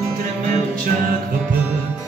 утре ме очаква път.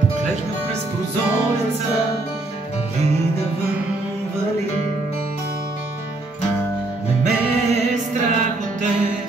Поглеждам през прозореца, дали навън вали. Не ме е страх от теб,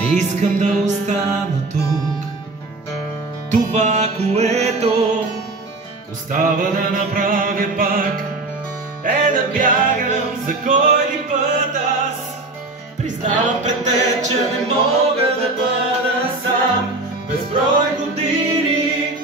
не искам да остана тук. Това, което остава да направя пак, е да бягам за кой ли път аз. Признавам пред те, че не мога да бъда сам. Безброй години,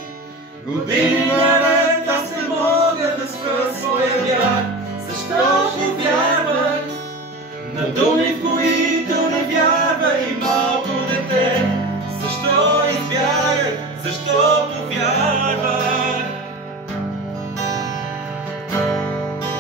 години наред аз не мога да спра своя бяг. Защо повярвах на думи, в които не вярва и малко дете? Защо избягах, защо повярвах?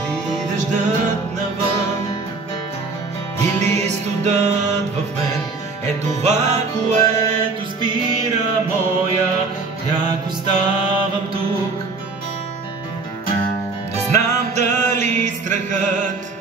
И дъждът навън, или студът в мен е това, което спира моя бяг. Оставам тук. Не знам дали страхът,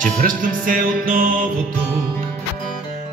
че връщам се отново тук,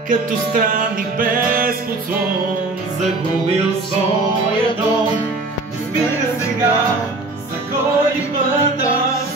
като странник без подслон, загубил своя дом. Не спира сега, за кой ли път аз.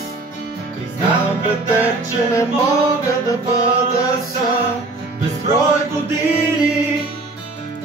Признавам пред теб, че не мога да бъда сам. Безброй години,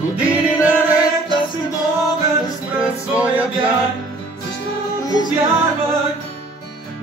години наред аз не мога да спра своя бяг. Защо повярвах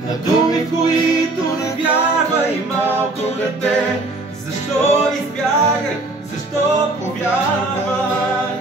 на думи, в които не вярва и малко дете? Защо избягах, защо повярвах?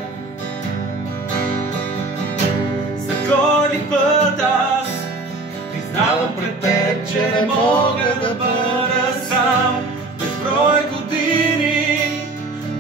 За кой ли път аз признавам пред теб, че не мога да бъда сам. Безброй години,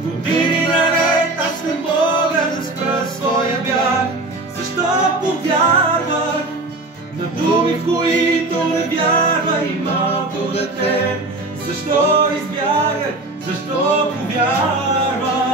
години наред аз не мога да спра своя бяг. Защо повярвах на думи, в които не вярва и малко дете? Защо избягах, защо повярвах?